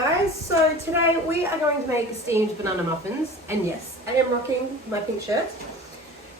guys, so today we are going to make steamed banana muffins, and yes, I am rocking my pink shirt.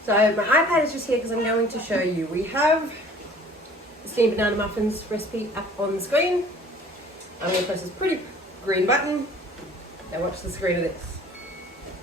So my iPad is just here because I'm going to show you. We have the steamed banana muffins recipe up on the screen. I'm going to press this pretty green button. Now watch the screen of this.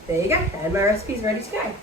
There you go, and my recipe is ready to go.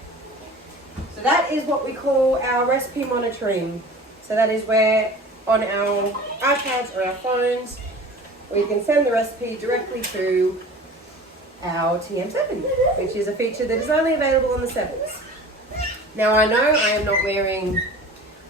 So that is what we call our recipe monitoring. So that is where on our iPads or our phones, we can send the recipe directly to our TM7, which is a feature that is only available on the 7s. Now I know I am not wearing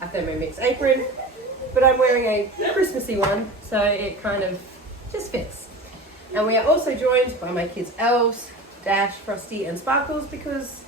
a Thermomix apron, but I'm wearing a Christmassy one, so it kind of just fits. And we are also joined by my kids' elves, Dash, Frosty and Sparkles, because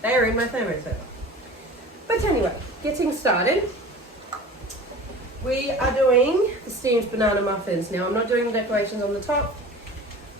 they are in my thermo server. But anyway, getting started. We are doing the steamed banana muffins. Now I'm not doing the decorations on the top.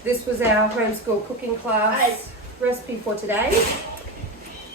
This was our homeschool cooking class recipe for today.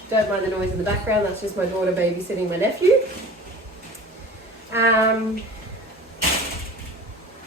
Don't mind the noise in the background, that's just my daughter babysitting my nephew.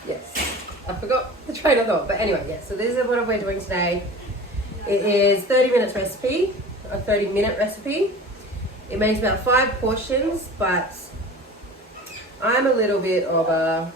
Yes, I forgot the train of thought, but anyway, yes, so this is what we're doing today. It is 30 minutes recipe, a 30-minute recipe. It makes about 5 portions, but I'm a little bit of a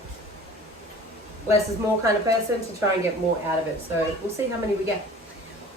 less is more kind of person to try and get more out of it. So we'll see how many we get.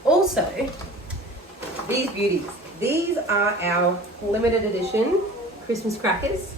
Also, these beauties. These are our limited edition Christmas crackers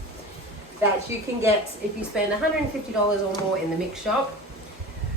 that you can get if you spend $150 or more in the mix shop.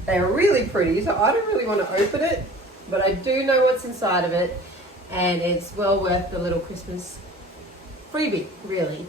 They are really pretty, so I don't really want to open it, but I do know what's inside of it, and it's well worth the little Christmas freebie, really.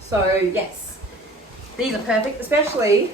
So yes, these are perfect, especially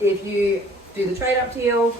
if you do the trade-up deal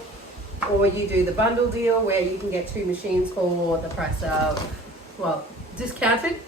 or you do the bundle deal where you can get 2 machines for the price of, well, discounted.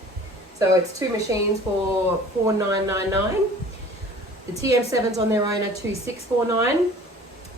So it's 2 machines for $4,999. The TM7s on their own are $2,649.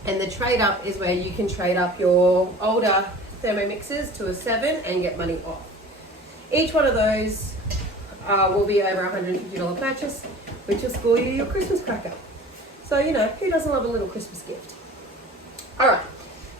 And the trade-up is where you can trade up your older Thermomixes to a 7 and get money off. Each one of those will be over a $150 purchase, which will score you your Christmas cracker. So, you know, who doesn't love a little Christmas gift? All right,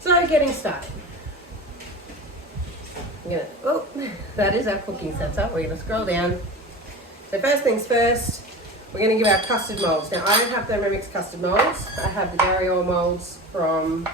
so getting started. That is our cooking center. We're gonna scroll down. So first things first, we're gonna give our custard molds. Now I don't have Thermomix custard molds. I have the dairy oil molds from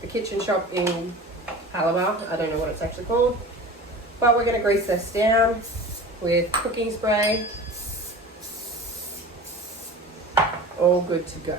the kitchen shop in Palawa. I don't know what it's actually called. But we're gonna grease this down with cooking spray. All good to go.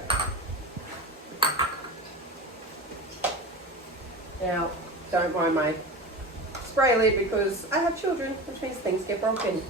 Now, don't mind my spray lid because I have children, which means things get broken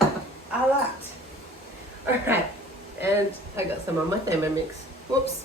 a lot. Alright, and I got some on my Thermomix. Whoops.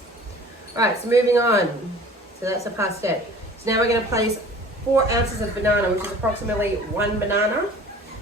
Alright, so moving on. So that's a past step. So now we're going to place 4 ounces of banana, which is approximately 1 banana,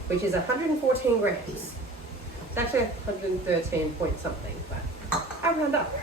which is 114 grams. It's actually 113 point something, but I'll round up.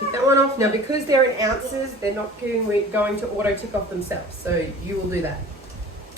Take that one off. Now, because they're in ounces, they're not going to auto tick off themselves, so you will do that.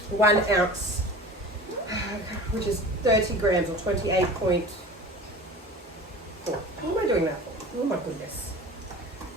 1 ounce, which is 30 grams or 28.4. What am I doing that for? Oh my goodness.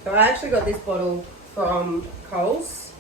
So I actually got this bottle from Coles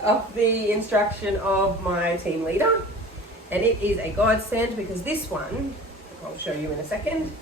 of the instruction of my team leader, and it is a godsend because this one, I'll show you in a second,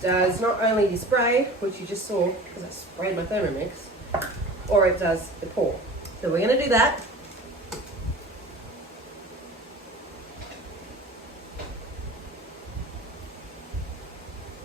does not only the spray, which you just saw because I sprayed my Thermomix, or it does the pour. So we're going to do that.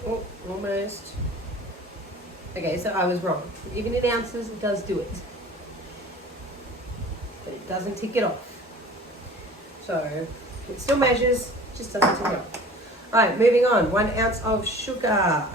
Oh, almost. Okay, so I was wrong. Even in ounces, it does do it. But it doesn't tick it off. So it still measures, just doesn't tick it off. Alright, moving on. 1 ounce of sugar,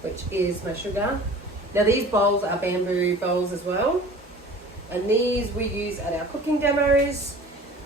which is my sugar. Now these bowls are bamboo bowls as well. And these we use at our cooking demos.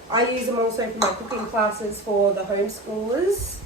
I use them also for my cooking classes for the homeschoolers.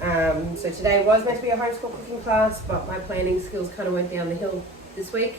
So today was meant to be a homeschool cooking class, but my planning skills kind of went down the hill this week.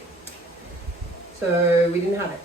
So we didn't have it.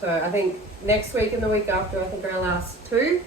So I think next week and the week after, I think are our last 2.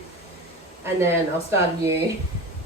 And then I'll start a new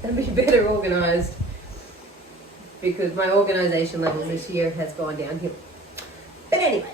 and be better organised, because my organisation level this year has gone downhill. But anyway,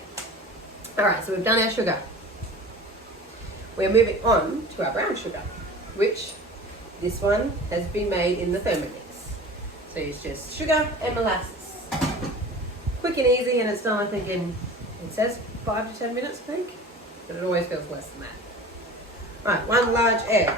all right, so we've done our sugar. We're moving on to our brown sugar, which this one has been made in the Thermomix. So it's just sugar and molasses. Quick and easy, and it's done, I think, in, it says 5 to 10 minutes, I think, but it always feels less than that. Right, 1 large egg.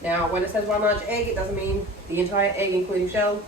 Now, when it says 1 large egg, it doesn't mean the entire egg, including shell.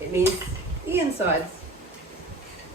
It means the insides.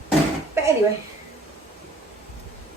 But anyway,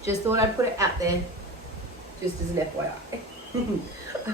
just thought I'd put it out there, just as an FYI.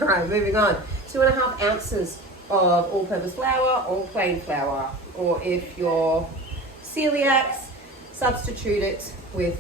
All right, moving on. 2.5 ounces of all-purpose flour or plain flour, or if you're celiacs, substitute it with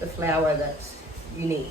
the flour that you need.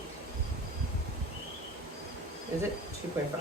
Is it 2.5?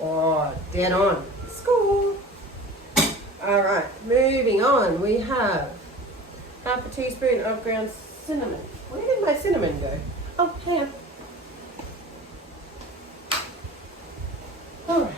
Oh, dead on. Score. All right, moving on. We have 1/2 teaspoon of ground cinnamon. Where did my cinnamon go? Oh, hang on. All right.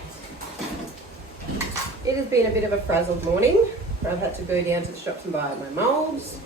It has been a bit of a frazzled morning. I've had to go down to the shops and buy my molds.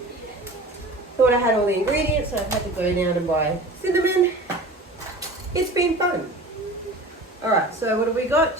Thought I had all the ingredients, so I've had to go down and buy cinnamon. It's been fun. All right, so what have we got?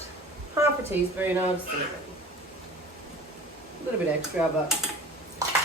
1/2 teaspoon of cinnamon. A little bit extra, but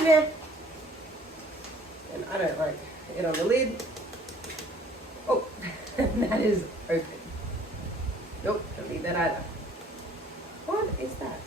yeah. And I don't like it on the lid. Oh, that is open. Nope, don't need that either. What is that?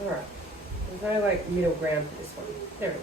All right, there's no like middle ground for this one. There it is.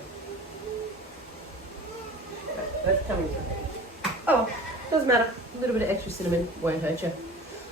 Right, that's coming through. Oh, doesn't matter. A little bit of extra cinnamon won't hurt you.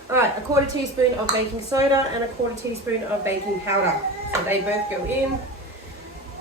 All right, 1/4 teaspoon of baking soda and 1/4 teaspoon of baking powder. So they both go in.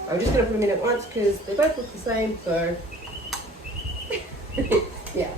I'm just going to put them in at once because they both look the same. So yeah.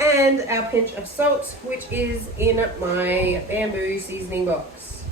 And our pinch of salt, which is in my bamboo seasoning box.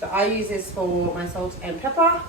So I use this for my salt and pepper,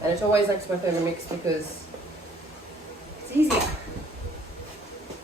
and it's always next to my Thermomix because it's easier.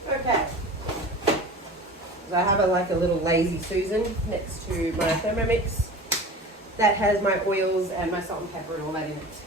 Okay. So I have like a little lazy Susan next to my Thermomix that has my oils and my salt and pepper and all that in it.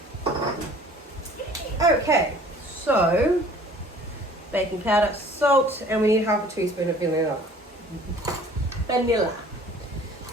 Okay, so baking powder, salt, and we need 1/2 teaspoon of vanilla. Vanilla.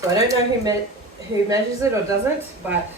So I don't know who measures it or doesn't, but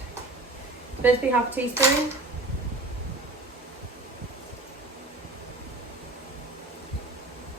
best be 1/2 teaspoon.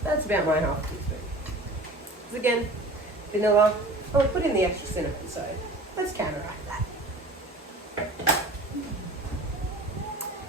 That's about my 1/2 teaspoon. Because again, vanilla. Oh, we put in the extra cinnamon, so let's counteract that.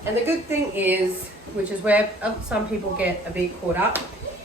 And the good thing is, which is where some people get a bit caught up,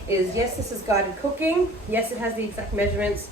is yes, this is guided cooking. Yes, it has the exact measurements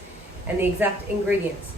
and the exact ingredients.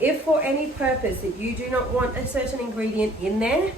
If for any purpose that you do not want a certain ingredient in there,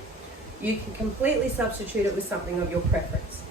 you can completely substitute it with something of your preference.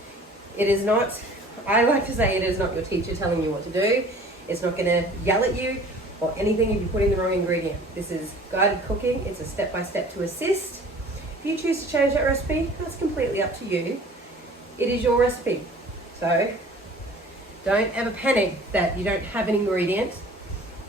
It is not, I like to say, it is not your teacher telling you what to do. It's not going to yell at you or anything if you put in the wrong ingredient. This is guided cooking. It's a step-by-step to assist. If you choose to change that recipe, that's completely up to you. It is your recipe. So don't ever panic that you don't have an ingredient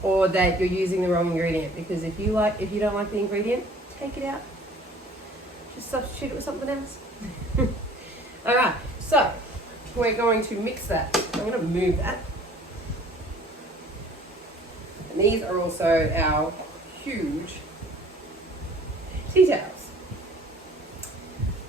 or that you're using the wrong ingredient, because if you don't like the ingredient, take it out. Just substitute it with something else. All right, so we're going to mix that. I'm going to move that. And these are also our huge tea towels.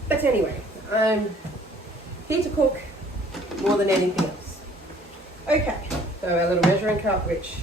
But anyway, I'm here to cook more than anything else. Okay, so our little measuring cup, which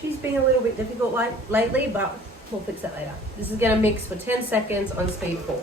she's been a little bit difficult lately, but we'll fix that later. This is going to mix for 10 seconds on speed 4.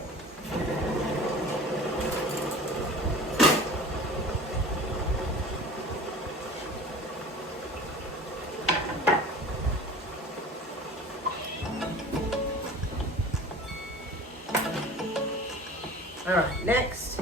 Alright, next,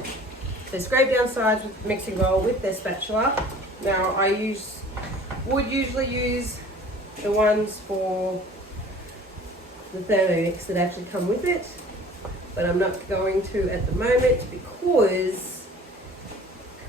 so scrape down sides with the mixing bowl with their spatula. Now I would usually use the ones for the Thermomix that actually come with it, but I'm not going to at the moment because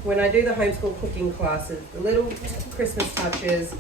when I do the homeschool cooking classes, the little Christmas touches,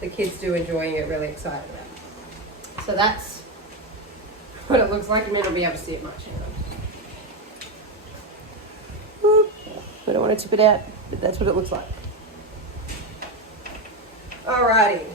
the kids do enjoying it, really excited about. So that's what it looks like. You may not be able to see it much. Hang on. Whoop. I don't want to tip it out, but that's what it looks like. Alrighty.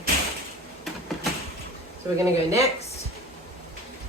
So we're going to go next.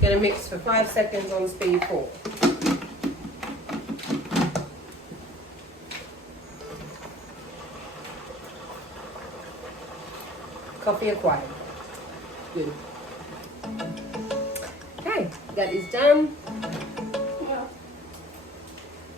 Going to mix for 5 seconds on speed 4. Coffee acquired. Good. Okay, that is done. Yeah.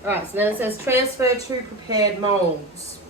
Alright, so then it says transfer to prepared molds.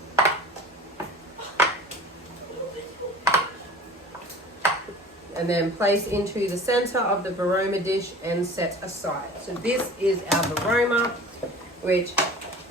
And then place into the center of the Varoma dish and set aside. So this is our Varoma, which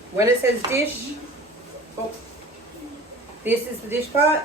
when it says dish, oh, this is the dish part,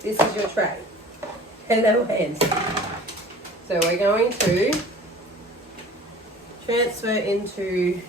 this is your tray. Hello hands. So we're going to transfer into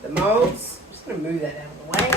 the molds. I'm just going to move that out of the way.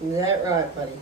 Is that right, buddy?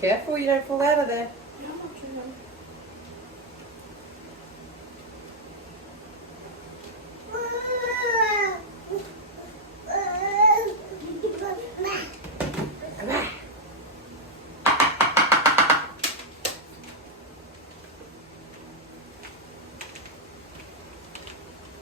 Careful you don't fall out of there.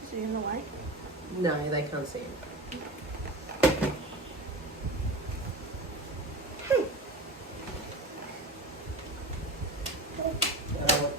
Is he in the way? No, they can't see him.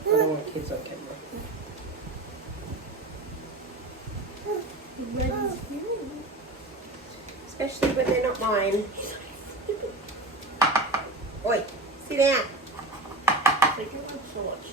I don't want kids on camera. Especially when they're not mine. Oi, sit down. I think it wants to watch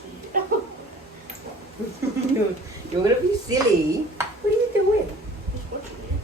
you. You're gonna be silly. What are you doing? He's watching you.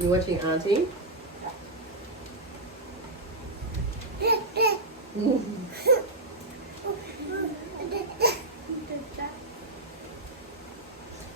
You're watching Auntie?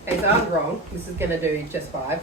Okay, so I was wrong. This is going to do just 5,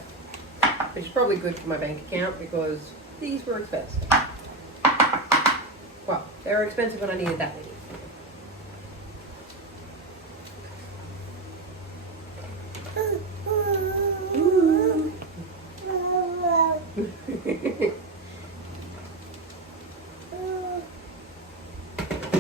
which is probably good for my bank account because these were expensive. Well, they were expensive when I needed that many.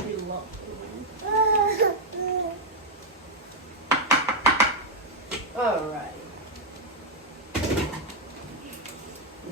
He loves Alright.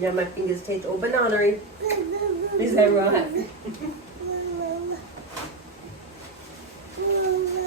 Yeah, my fingers taste all banana-y. Is that right?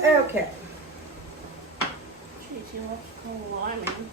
Okay. Jeez, he loves climbing.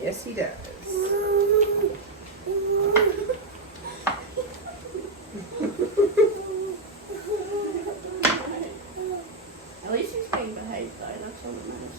Yes, he does. At least he's being behaved though, that's all that matters.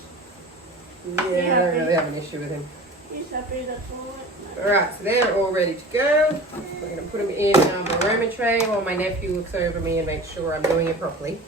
Yeah, I don't really have an issue with him. He's happy, that's all that matters. Alright, so they're all ready to go. We're going to put them in our aroma tray while my nephew looks over me and makes sure I'm doing it properly.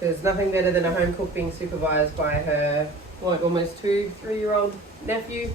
There's nothing better than a home cook being supervised by her, like, almost 2-3-year-old nephew.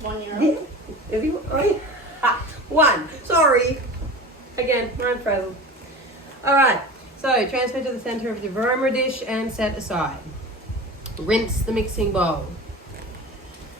1 year old. Is he? Oh, yeah. Ah, 1. Sorry. Again, mind frazzled. Alright, so transfer to the center of the aroma dish and set aside. Rinse the mixing bowl.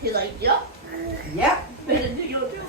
He's like, yup. Yep. Better do your job.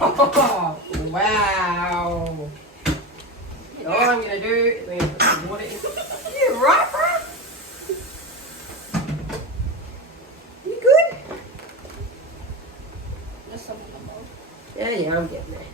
Oh, wow. All I'm going to do is I'm going to put some water in. You right, bro? You good? There's some in the bowl. Yeah, I'm getting there.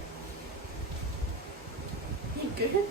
You good?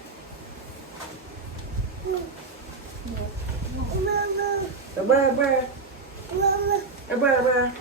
Blah, blah. Blah, blah.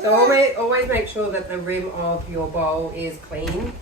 So always make sure that the rim of your bowl is clean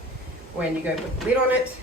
when you go put the lid on it.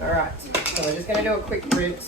Alright, so we're just going to do a quick rinse.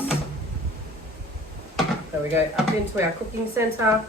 So we go up into our cooking centre.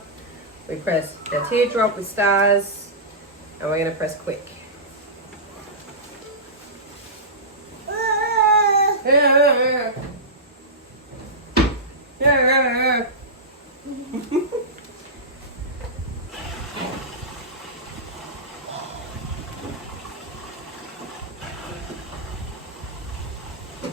We press the teardrop with stars, and we're going to press quick.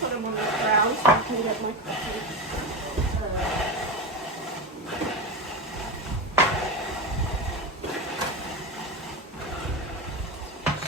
Put them on the ground so I can get my coffee.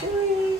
Chili.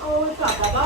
Oh, what's up, Bubba?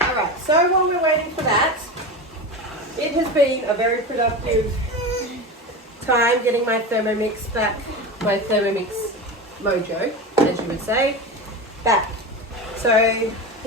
Alright, so while we're waiting for that, it has been a very productive time getting my Thermomix back, my Thermomix mojo, as you would say, back. So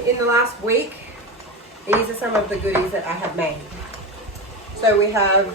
in the last week, these are some of the goodies that I have made. So we have,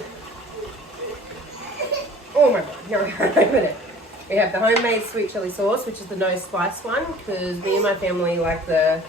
oh my god, no, wait a minute. We have the homemade sweet chili sauce, which is the no spice one, because me and my family like the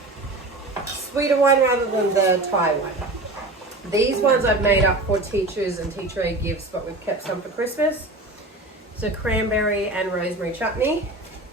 sweeter one rather than the Thai one. These ones I've made up for teachers and teacher aid gifts, but we've kept some for Christmas. So cranberry and rosemary chutney.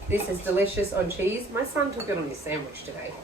This is delicious on cheese. My son took it on his sandwich today.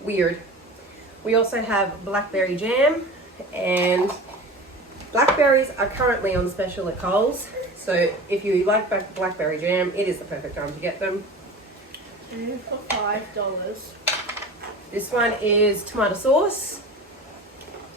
Weird. We also have blackberry jam, and blackberries are currently on special at Coles. So if you like blackberry jam, it is the perfect time to get them. And for $5. This one is tomato sauce.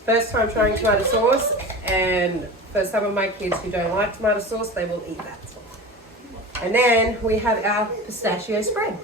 First time trying tomato sauce, and for some of my kids who don't like tomato sauce, they will eat that. And then we have our pistachio spread.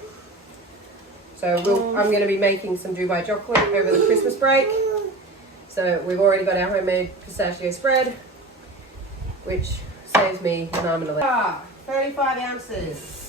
So I'm going to be making some Dubai chocolate over the Christmas break. So we've already got our homemade pistachio spread, which saves me an arm and a leg. 35 ounces.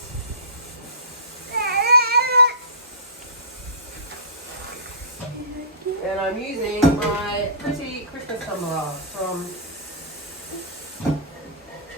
And I'm using my pretty Christmas tumbler from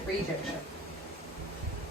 Rejection.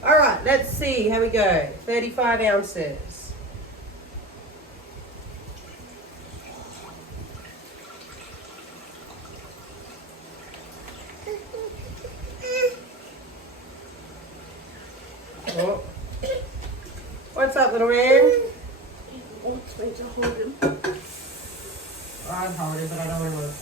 Alright, let's see how we go. 35 ounces. Oh. What's up, little man? He wants me to hold him. I'd hold it, but I don't want to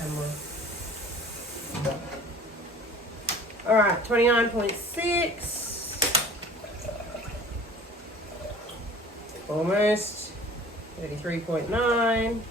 camera. Alright, 29.6. Almost. 33.9.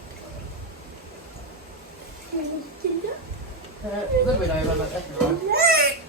A little bit over, but that's alright.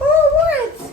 Oh, what?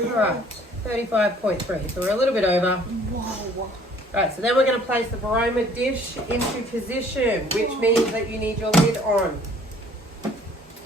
Alright, 35.3. So we're a little bit over. Wow. Alright, so then we're going to place the Baroma dish into position, which means that you need your lid on.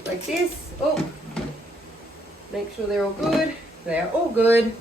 Like this. Oh. Make sure they're all good. They're all good.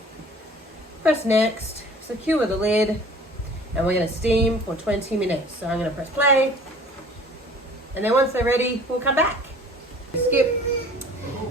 Press next. Secure the lid. And we're going to steam for 20 minutes. So I'm going to press play. And then once they're ready, we'll come back. Skip.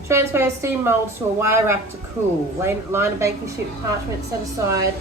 Transfer steam molds to a wire rack to cool. Line a baking sheet with parchment set aside.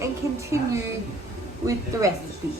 And continue with the recipe.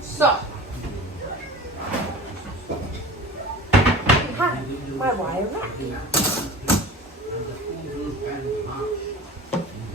So. We have my wire rack.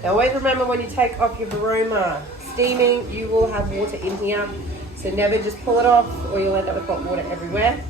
Now always remember, when you take off your Baroma steaming, you will have water in here. So never just pull it off or you'll end up with hot water everywhere.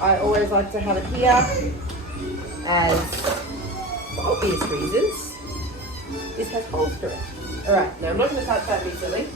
I always like to have it here as, for obvious reasons, this has holes through it. Alright, now I'm not going to touch that easily.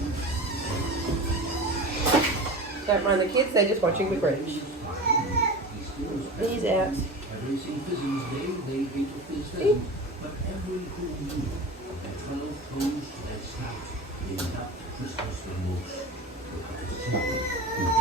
Don't mind the kids, they're just watching the fridge. These out. See?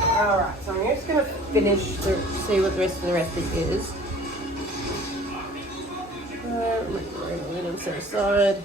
Alright, so I'm just going to finish to see what the rest of the recipe is. Let the lid on set aside.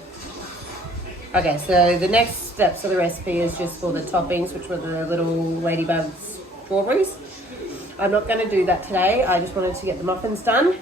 Okay, so the next steps of the recipe is just for the toppings, which were the little ladybug strawberries. I'm not going to do that today. I just wanted to get the muffins done.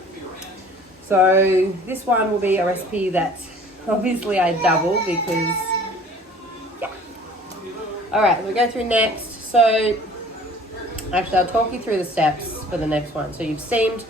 So this one will be a recipe that obviously I double because, yeah. All right, we'll go through next. So actually, I'll talk you through the steps for the next one. So you've steamed,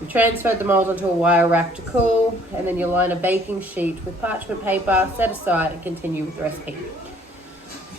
you've transferred the mold onto a wire rack to cool, and then you line a baking sheet with parchment paper, set aside, and continue with the recipe.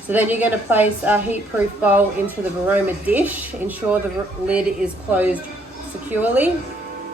So then you're going to place a heat-proof bowl into the Varoma dish. Ensure the lid is closed securely.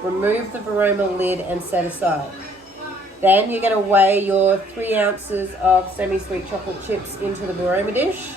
Remove the Varoma lid and set aside. Then you're going to weigh your 3 ounces of semi-sweet chocolate chips into the Varoma dish.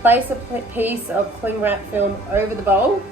Place a piece of cling wrap film over the bowl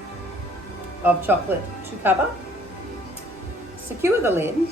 of chocolate to cover. Secure the lid.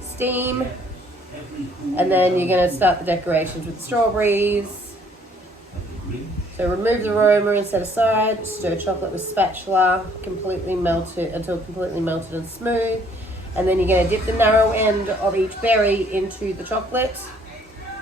Steam. And then you're going to start the decorations with strawberries. So remove the aroma and set aside. Stir chocolate with spatula completely melted until completely melted and smooth. And then you're going to dip the narrow end of each berry into the chocolate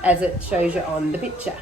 as it shows you on the picture.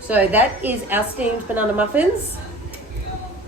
So that is our steamed banana muffins.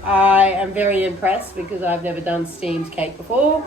I am very impressed because I've never done steamed cake before.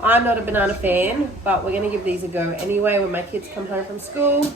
I'm not a banana fan, but we're going to give these a go anyway when my kids come home from school.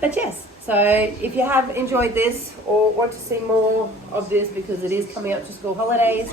But yes, so if you have enjoyed this or want to see more of this, because it is coming up to school holidays,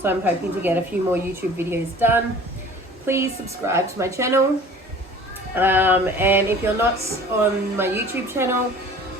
so I'm hoping to get a few more YouTube videos done, please subscribe to my channel. And if you're not on my YouTube channel,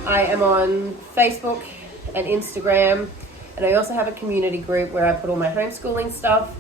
I am on Facebook and Instagram, and I also have a community group where I put all my homeschooling stuff.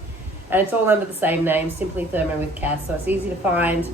And it's all under the same name, Simply Thermo with Cass, so it's easy to find.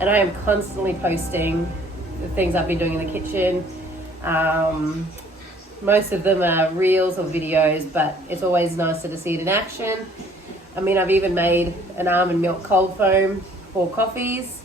And I am constantly posting the things I've been doing in the kitchen. Most of them are reels or videos, but it's always nicer to see it in action. I mean, I've even made an almond milk cold foam for coffees.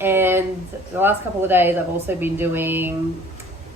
And the last couple of days, I've also been doing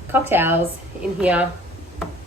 cocktails in here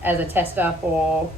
as a tester for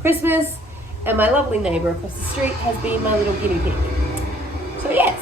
Christmas. And my lovely neighbour across the street has been my little guinea pig. So yes,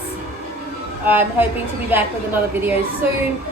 I'm hoping to be back with another video soon.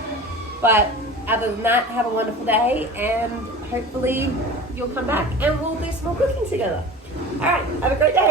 But other than that, have a wonderful day, and hopefully you'll come back and we'll do some more cooking together. All right, have a great day.